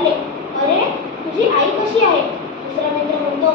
विचारले, अरे तुझी आई कशी आहे? दुसरा मित्र म्हणतो,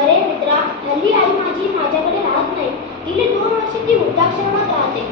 अरे मित्रा, हल्ली आई माझी माझ्याकडे राहत नाही. गेली 2 वर्षे ती वृद्धाश्रमात राहते.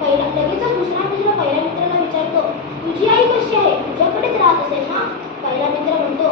लगेचच दुसरा मित्र पहिल्या मित्राला विचारतो, तुझी आई कशी आहे? तुझ्याकडेच राहत असेल ना? पहिला मित्र म्हणतो,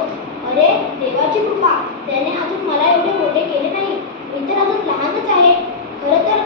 अरे देवाची कृपा, त्याने अजून मला एवढे मोठे केले नाही. मी तर अजून लहानच आहे. खरं तर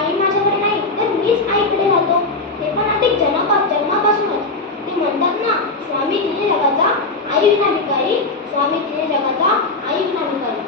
आई माझ्याकडे नाही, तर मीच आईकडे राहतो. ते पण अधिक जन्मापासूनच. ते म्हणतात ना, स्वामी तिने जगाचा, आई विना भिकारी. स्वामी तिने जगाचा, आई विना भिकारी.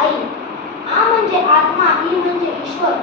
आई, आ म्हणजे आत्मा, ई म्हणजे ईश्वर.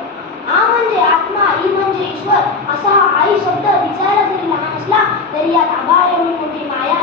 आ म्हणजे आत्मा, ई म्हणजे ईश्वर, असा हा आई शब्द दिसायला जरी लहान असला तरी यात आभाळ एवढी मोठी माया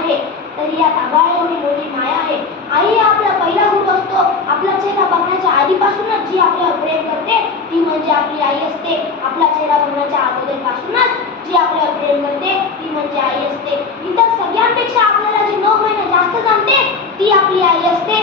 आहे. आई आपला पहिला गुरु असतो. आपला चेहरा बघण्याच्या आधीपासूनच जी आपल्यावर प्रेम करते ती म्हणजे आपली आई असते. आपला चेहरा बघण्याच्या अगोदरपासूनच जी आपल्यावर प्रेम करते ती म्हणजे आई असते. इतर सगळ्यांपेक्षा आपल्याला जी 9 महिने जास्त जाणते ती आपली आई असते.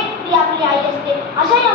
अशा या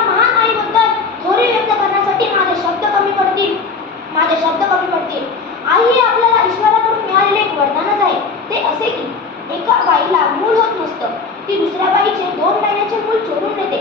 महान आईबद्दल थोडी व्यक्त करण्यासाठी माझे शब्द कमी पडतील. आई ही आपल्याला ईश्वराकडून मिळालेले एक वरदानच आहे. ते असे की एका बाईला मूल होत नसतं. ती दुसऱ्या बाईचे 2 महिन्याचे मूल चोरून नेते.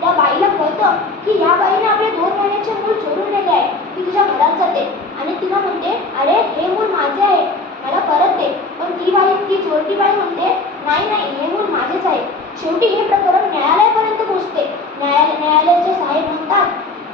त्या बाईला कळतं की ह्या बाईने आपले 2 महिन्याचे मूल चोरून नेले आहे. ती तिच्या घरात जाते आणि तिला म्हणते, अरे हे मूल माझे आहे, मला परत दे. पण ती चोरटी बाई म्हणते, नाही नाही, हे मूल माझेच आहे. शेवटी हे प्रकरण न्यायालयापर्यंत पोहोचते. न्यायालयाचे साहेब म्हणतात,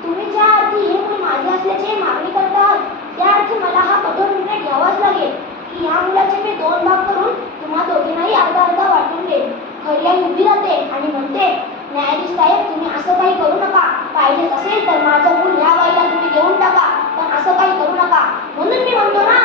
तुम्ही ज्या अर्थी हे मूल माझे असल्याचे मागणी करतात त्या अर्थी मला हा कठोर निर्णय घ्यावाच लागेल की ह्या मुलाचे मी 2 भाग करून तुम्हा दोघींनाही अर्धा अर्धा वाटून देईन. खरी आई उभी राहते आणि म्हणते, न्यायाधीश साहेब, तुम्ही असं काही करू नका. पाहिजे असेल तर माझं मूल ह्या बाईला तुम्ही देऊन टाका, पण असं काही करू नका. म्हणून मी म्हणतो ना,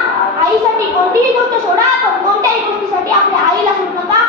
आईसाठी कोणतीही गोष्ट सोडा, पण कोणत्याही गोष्टीसाठी आपल्या आईला सोडू नका.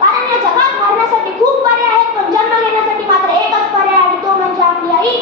कारण या जगात मरण्यासाठी खूप पर्याय आहेत, पण जन्म घेण्यासाठी मात्र एकच पर्याय, आणि तो म्हणजे आपली आई.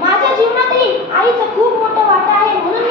माझ्या जीवनातही आईचं खूप मोठं वाटा आहे. म्हणून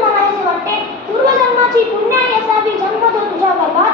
म्हणायचे वाटते, पूर्वजन्माची पुण्याई असावी जन्म जो तुझ्या गर्भात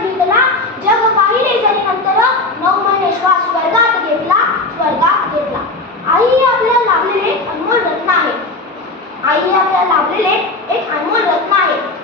घेतला. जग पाहिले जरी नंतर 9 महिने श्वास स्वर्गात घेतला. आई आपल्याला लाभलेले अनमोल रत्न आहे.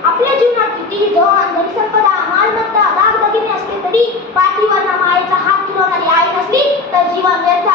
आपल्या जीवनात कितीही धन, धनसंपदा, मालमत्ता, दागदागिने असले तरी पाठीवर ना मायेचा हात फिरवणारी आई नसली तर जीवन व्यर्थ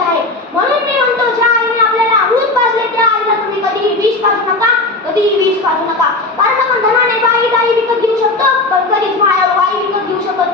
आहे. म्हणून मी म्हणतो, ज्या आईने आपल्याला अमृत पाजले त्या आईला तुम्ही कधीही विष पाजू नका. कारण आपण धनाने काही विकत घेऊ शकतो, पण कधीच मायाळू आई विकत घेऊ शकत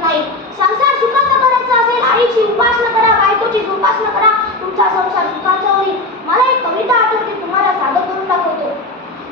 नाही. संसार सुखाचा करायचा असेल, आईची उपासना करा, बायकोची जोपासना करा, तुमचा संसार सुखाचा होईल. मला एक कविता आठवते, तुम्हाला सादर करून दाखवतो.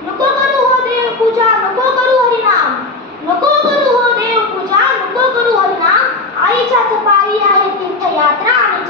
नको करू हो देव पूजा, नको करू हरिनाम. आईच्याच पायी आहे तीर्थयात्रा आणि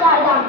चारधाम.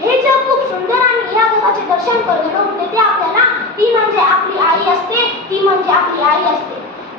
हे जग खूप सुंदर आणि या जगाचे दर्शन घडवून देते आपल्याला. ती म्हणजे आपली आई असते.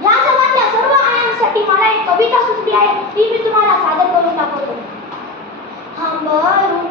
या जगातल्या सर्व आयांसाठी मला एक कविता सुचली आहे, ती मी तुम्हाला सादर करून दाखवतो. हंबरून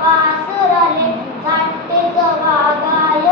वासराले जाते जवा गाय,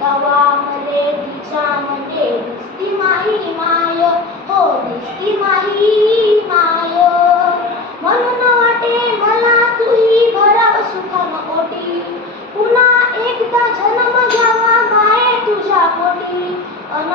तवा मले तिच्या मते दिसती माही माय. म्हणून वाटे मला तुही भरव सुखम ओटी. पुन्हा एकदा जन्म घ्यावा माये तुझ्या पोटी. अन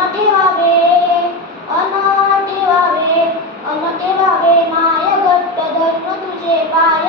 ठेवावे माय घट्ट धरून तुझे पाय.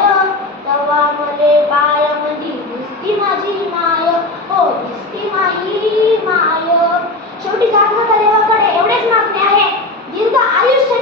तवा मले पायामधी दिसती माझी माय. शेवटी जागृत देवाकडे एवढेच मागणे आहे, दीर्घ आयुष्य